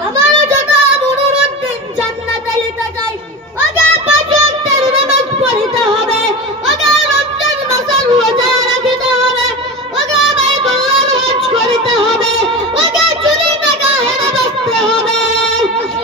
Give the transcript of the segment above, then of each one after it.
আমারও যত অনুরোধ দিন জান্নাতে যেতে চাই ওকে পাঁচ ওয়াক্তের নামাজ পড়তে হবে ওকে রমজান মাসের রোজা রাখতে হবে ওকে বাইতুল্লাহর হজ করতে হবে ওকে চুরি টাকা হেরে বাঁচতে হবে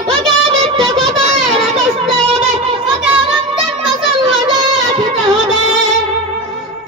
ওকে মিথ্যা কথা হেরে বাঁচতে হবে ওকে রমজান মাসের রোজা রাখতে হবে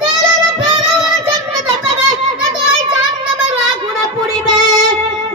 তেলের ফেরা জান্নাতে পাবে না তো এই জাহান্নামের আগুনে পুড়িবে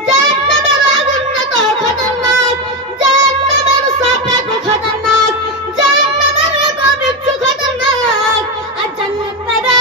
জাহান্নামের আগুন না তো খতরনাক জাহান্নামের সাপে তো খতরনাক জাহান্নামের বিচ্ছু খতরনাক আর জান্নাত পাবে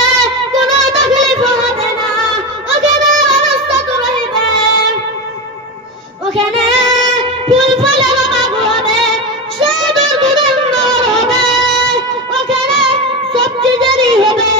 কোনো তকলিফ হবে না ওখানে অবস্থা তো রইবে ওখানে ফুল ফলের বাগান হবে সুন্দর গুণার হবে ওখানে সব চিজেরই হবে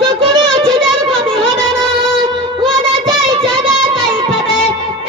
সকল চিজের কমি হবে না ওরা যাই যাবে তাই পাবে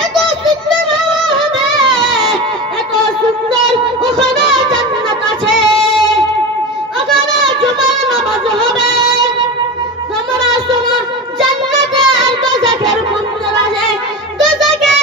এত সুন্দর হবে এত সুন্দর ওখানে জান্নাত আছে ওখানে জুমার নামাজ হবে তোমরা শোনো জান্নাতে আর দোজখের মন্দির আছে দোজখে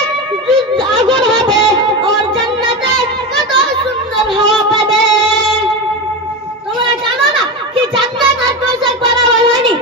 আগুন হবে আর জান্নাতে কত সুন্দর হাওয়া পাবে তোমরা জানো না কি জান্নাত আর দোজখ বরাবর হয়নি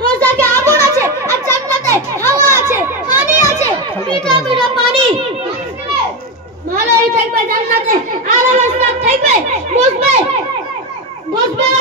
দোজখে আগুন আছে আর জান্নাতে হাওয়া আছে পানি আছে মিঠা মিঠা পানি ভালোই থাকবে জান্নাতে আর অবস্থা থাকবে বসবে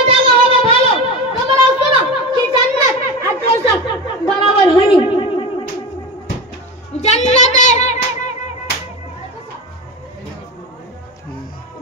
জায়গা হবে ভালো তোমরা শোনো কি জান্নাত আর দোজখ বরাবর হয়নি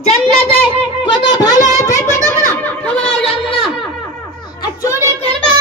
জান্নাতে কত ভালো থাকবে তোমরা জানো না আর চুরি করবে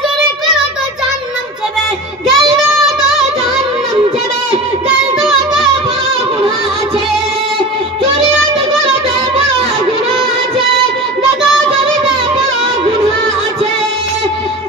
চুরি করো তো জাহান্নাম যাবে গেল তো জাহান্নাম যাবে গেল তো বড় গুনাহ আছে চুরি করো তো বড় গুনাহ আছে দাদা করিতে বড় গুনাহ আছে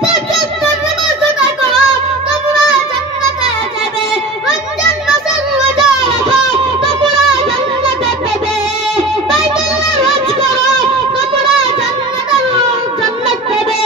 পঁচাত্তর নামাজ আদায় করো তোমরা জান্নাতে যাবে রমজান মাসের রোজা রাখো তোমরা জান্নাতে পাবে বাইতুল্লাহর হজ করো তোমরা জান্নাত পাবে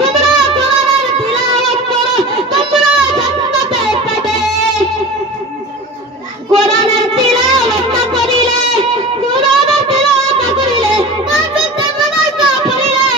তোমরা কোরআনের তিলাওয়াত করো তোমরা জান্নাতে পাবে কোরআনের তিলাওয়াত না করিলে মাসুদের নামাজ না পড়িলে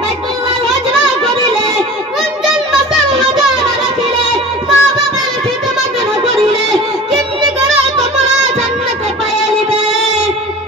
বাইতুল্লাহর হজ না করিলে রমজান মাসের রোজা না রাখিলে মা বাবার খিদমত না করিলে কেমনি করে তোমরা জান্নাতে পাইবে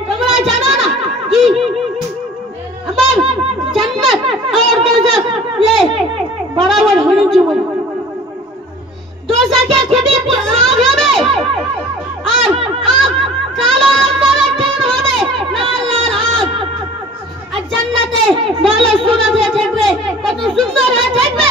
তোমরা জানো না কি আমার জান্নাত আর দোজখ বরাবর হয়ে জীবন দোজখে খুবই আগ হবে আর আগ কালো করে ট্রেন হবে না আল্লাহর আগ আর জান্নাতে ভালো সুন্দর হয়ে থাকবে কত সুন্দর হয়ে থাকবে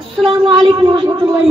আসসালামু আলাইকুম ওয়া রাহমাতুল্লাহি